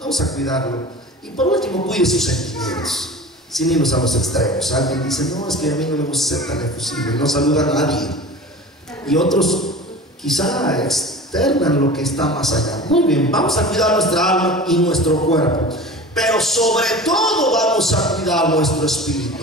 Vamos a cuidarlo. Y por último, cuide sus sentimientos, sin irnos a los extremos. Alguien dice, no, es que a mí no me gusta ser tan efusivo y no saluda a nadie. Y otros quizá externan lo que está más allá. Muy bien, vamos a cuidar nuestra alma y nuestro cuerpo, pero sobre todo vamos a cuidar nuestro espíritu.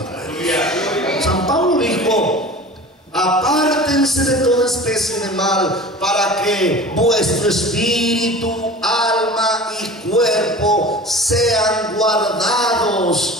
San Pablo dijo, apártense de toda especie de mal, para que vuestro espíritu, alma y cuerpo sean guardados.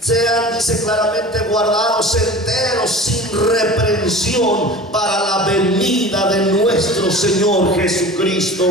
Sean, dice claramente, guardados enteros, sin reprensión, para la venida de nuestro Señor Jesucristo.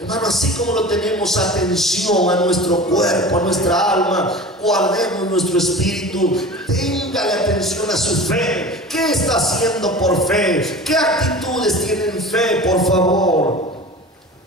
Hermano, así como lo tenemos atención a nuestro cuerpo, a nuestra alma, guardemos nuestro espíritu. Téngale atención a su fe. ¿Qué está haciendo por fe? ¿Qué actitudes tienen fe, por favor?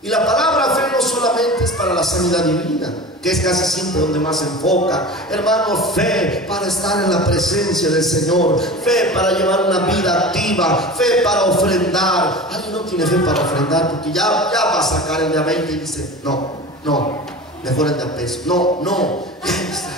Y la palabra fe no solamente es para la sanidad divina, que es casi siempre donde más se enfoca. Hermano, fe para estar en la presencia del Señor, fe para llevar una vida activa, fe para ofrendar. Alguien no tiene fe para ofrendar porque ya va a sacar el de a 20 y dice, no, mejor el de a peso. No, ya está.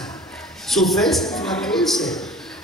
Su fe se enflaquece.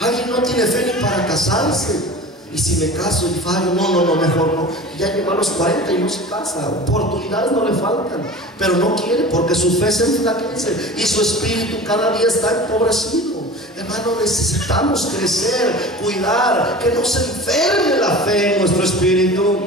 Alguien no tiene fe ni para casarse. Y si me caso y fallo, no, mejor no. Ya llegó a los 40 y no se casa. Oportunidades no le faltan, pero no quiere porque su fe se enflaquece y su espíritu cada día está empobrecido. Hermano, necesitamos crecer, cuidar, que no se enferme la fe en nuestro espíritu.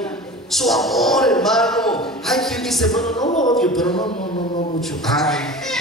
Su amor, hermano. Hay quien dice, bueno, no lo odio, pero no mucho. Ay,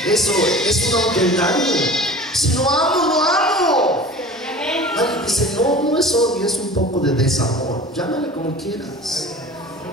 eso es un autoengaño. Si no amo, no amo. Alguien dice, no es odio, es un poco de desamor. Llámale como quieras.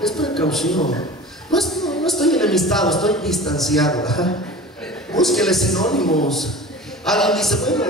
Es precaución. No estoy enemistado, estoy distanciado. Búsquele sinónimos. Alguien dice, bueno,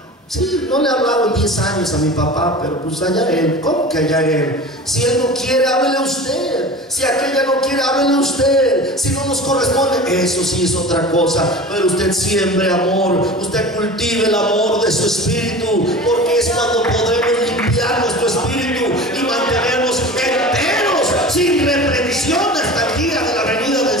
sí, no le he hablado en 10 años a mi papá, pero pues allá él. ¿Cómo que allá él? Si él no quiere, háblele a usted. Si aquella no quiere, háblele usted. Si no nos corresponde, eso sí es otra cosa. Pero usted siembre amor, usted cultive el amor de su espíritu, porque es cuando podremos limpiar nuestro espíritu y mantenernos enteros, sin reprensión, hasta el día de la venida del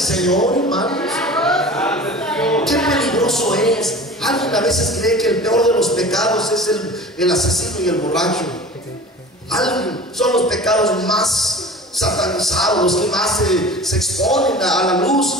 Señor, hermanos. Qué peligroso es. Alguien a veces cree que el peor de los pecados es el asesino y el borracho. Son los pecados más satanizados, los que más se exponen a la luz.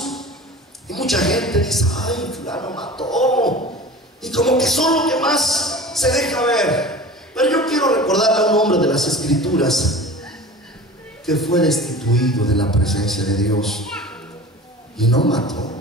Y mucha gente dice: ay, fulano mató. Y como que son lo que más se deja ver. Pero yo quiero recordarle a un hombre de las Escrituras que fue destituido de la presencia de Dios y no mató.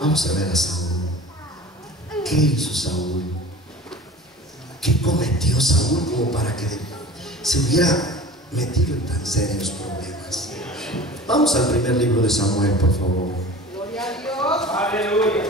Vamos a ver a Saúl. ¿Qué hizo Saúl? ¿Qué cometió Saúl como para que se hubiera metido en tan serios problemas? Vamos al primer libro de Samuel, por favor. Gloria a Dios. Aleluya.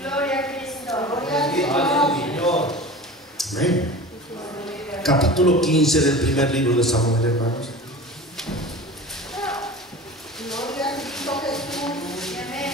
Gloria a Cristo. Gloria a Dios. Amén. Capítulo 15 del primer libro de Samuel, hermanos. Gloria a Cristo Jesús. Amén.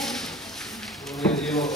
Gloria a Dios.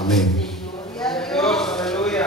Amén. Gloria a Dios. Dios, aleluya.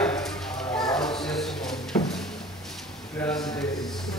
Alabado sea su nombre. Gracias.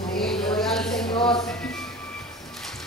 Amén. Gloria al Señor.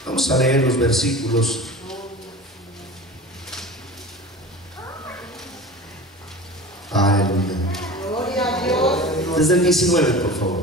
Vamos a leer los versículos. Aleluya. Gloria a Dios. Desde el 19, por favor.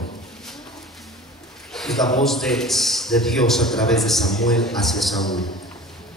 Es la voz de Dios a través de Samuel hacia Saúl.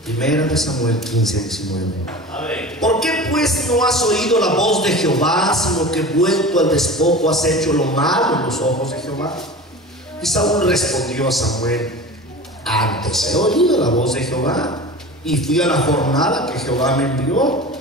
Primera de Samuel 15, 19. ¿Por qué pues no has oído la voz de Jehová, sino que vuelto al despojo has hecho lo malo en los ojos de Jehová? Y Saúl respondió a Samuel: antes he oído la voz de Jehová, y fui a la jornada que Jehová me envió,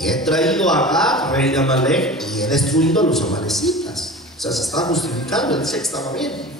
y he traído a Agag, rey de Amalek, y he destruido a los amalecitas. O sea, se está justificando, él decía que estaba bien.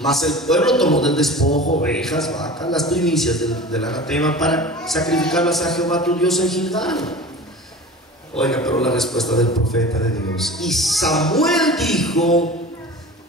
Mas el pueblo tomó del despojo ovejas, vacas, las primicias del anatema, para sacrificarlas a Jehová tu Dios en Gilgal. Oiga, pero la respuesta del profeta de Dios. Y Samuel dijo: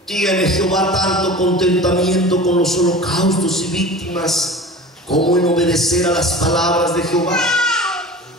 ¿tiene Jehová tanto contentamiento con los holocaustos y víctimas como en obedecer a las palabras de Jehová?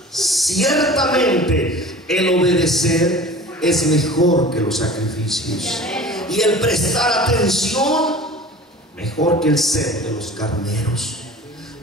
Ciertamente el obedecer es mejor que los sacrificios, y el prestar atención mejor que el cebo de los carneros.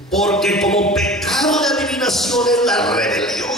Porque como pecado de adivinación es la rebelión,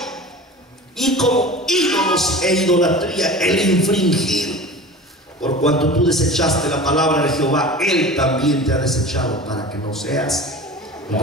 y como ídolos e idolatría el infringir. Por cuanto tú desechaste la palabra de Jehová, Él también te ha desechado para que no seas rey.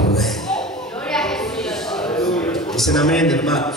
Dicen amén, hermanos.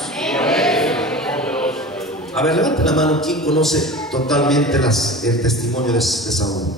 A ver, levanten la mano. ¿Quién conoce totalmente el testimonio de Saúl?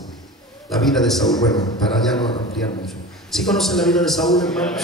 La vida de Saúl. Bueno, para ya no ampliar mucho. ¿Sí conocen la vida de Saúl, hermanos?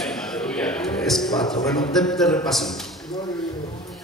3, 4. Bueno, de repaso.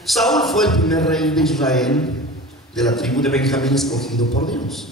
Saúl fue el primer rey de Israel, de la tribu de Benjamín, escogido por Dios,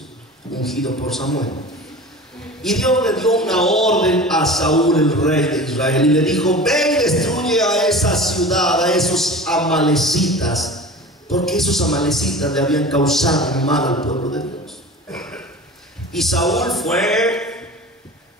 ungido por Samuel. Y Dios le dio una orden a Saúl, el rey de Israel, y le dijo: ve y destruye a esa ciudad, a esos amalecitas, porque esos amalecitas le habían causado mal al pueblo de Dios. Y Saúl fue,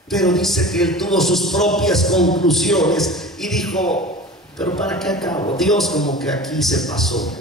pero dice que él tuvo sus propias conclusiones y dijo: pero ¿para qué acabo? Dios como que aquí se pasó.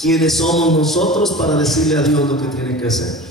¿Quiénes somos nosotros para decirle a Dios lo que tiene que hacer?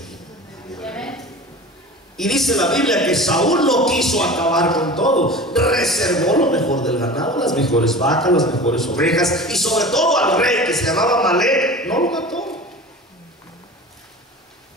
Y dice la Biblia que Saúl no quiso acabar con todo, reservó lo mejor del ganado, las mejores vacas, las mejores ovejas, y sobre todo al rey que se llamaba Amalek, no lo mató.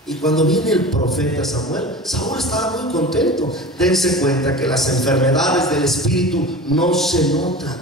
Y cuando viene el profeta Samuel, Saúl estaba muy contento. Dense cuenta que las enfermedades del espíritu no se notan.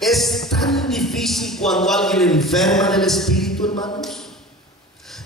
Es tan difícil cuando alguien enferma del espíritu, hermanos.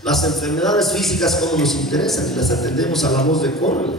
Las enfermedades físicas como nos interesan y las atendemos a la voz de córrele.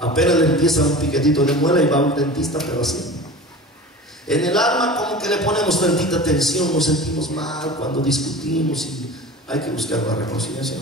Apenas le empieza un piquetito de muela y va a un dentista, pero así. En el alma como que le ponemos tantita tensión, nos sentimos mal cuando discutimos y hay que buscar la reconciliación.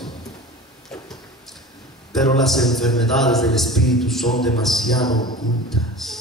Pero las enfermedades del espíritu son demasiado ocultas.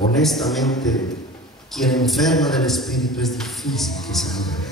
Honestamente, quien enferma del espíritu es difícil que se salve.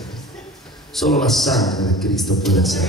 Solo la sangre de Cristo puede hacerlo.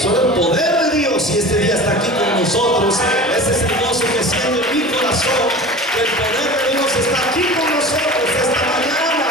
Solo el poder de Dios, y este día está aquí con nosotros. Ese es el gozo que siento en mi corazón, que el poder de Dios está aquí con nosotros esta mañana.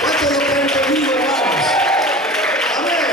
¿Cuántos lo creen conmigo, hermanos? Amén.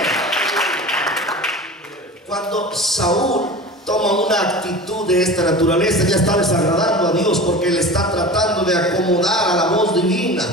Cuando Saúl toma una actitud de esta naturaleza, ya está desagradando a Dios porque él está tratando de acomodar a la voz divina.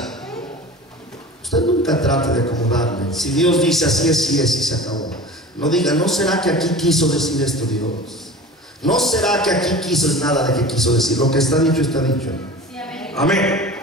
Usted nunca trate de acomodarle. Si Dios dice así es, sí es, y se acabó. No diga, ¿no será que aquí quiso decir esto Dios? ¿No será que aquí quiso? Es nada de que quiso decir. Lo que está dicho, está dicho. Sí, amén.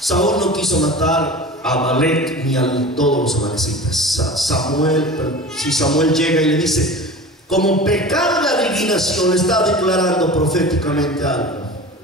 Saúl no quiso matar a Amalek ni a todos los amalecitas. Si Samuel llega y le dice, como pecado de adivinación, le está declarando proféticamente algo,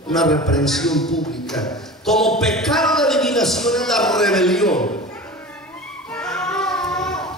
una reprensión pública. Como pecado de adivinación es la rebelión,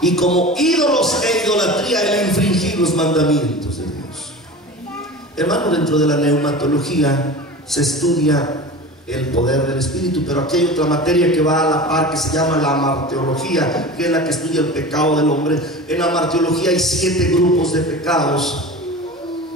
y como ídolos e idolatría el infringir los mandamientos de Dios. Hermano, dentro de la neumatología se estudia el poder del espíritu, pero aquí hay otra materia que va a la par, que se llama la amarteología, que es la que estudia el pecado del hombre. En la amarteología hay 7 grupos de pecados.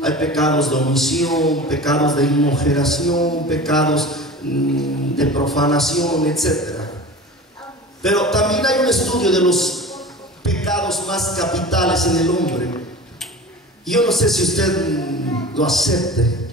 Hay pecados de omisión, pecados de inmojeración, pecados de profanación, etc. Pero también hay un estudio de los pecados más capitales en el hombre. Yo no sé si usted lo acepte,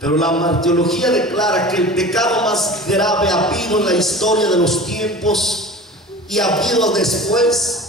pero la martiología declara que el pecado más grave ha habido en la historia de los tiempos y ha habido después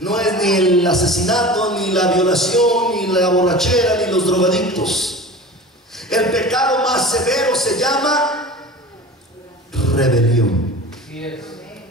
no es ni el asesinato, ni la violación, ni la borrachera, ni los drogadictos. El pecado más severo se llama rebelión.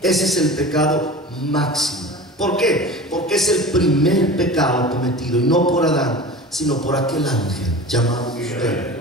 Ese es el pecado máximo. ¿Por qué? Porque es el primer pecado cometido, y no por Adán, sino por aquel ángel llamado Lucifer.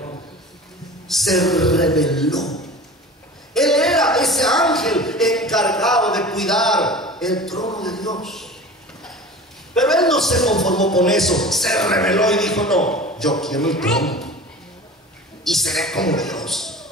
Se rebeló. Él era ese ángel encargado de cuidar el trono de Dios. Pero él no se conformó con eso. Se rebeló y dijo, no, yo quiero el trono, y seré como Dios,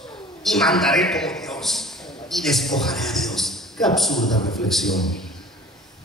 y mandaré como Dios, y despojaré a Dios. Qué absurda reflexión.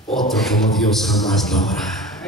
Otro como Dios jamás lo hará.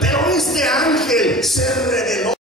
Pero este ángel se rebeló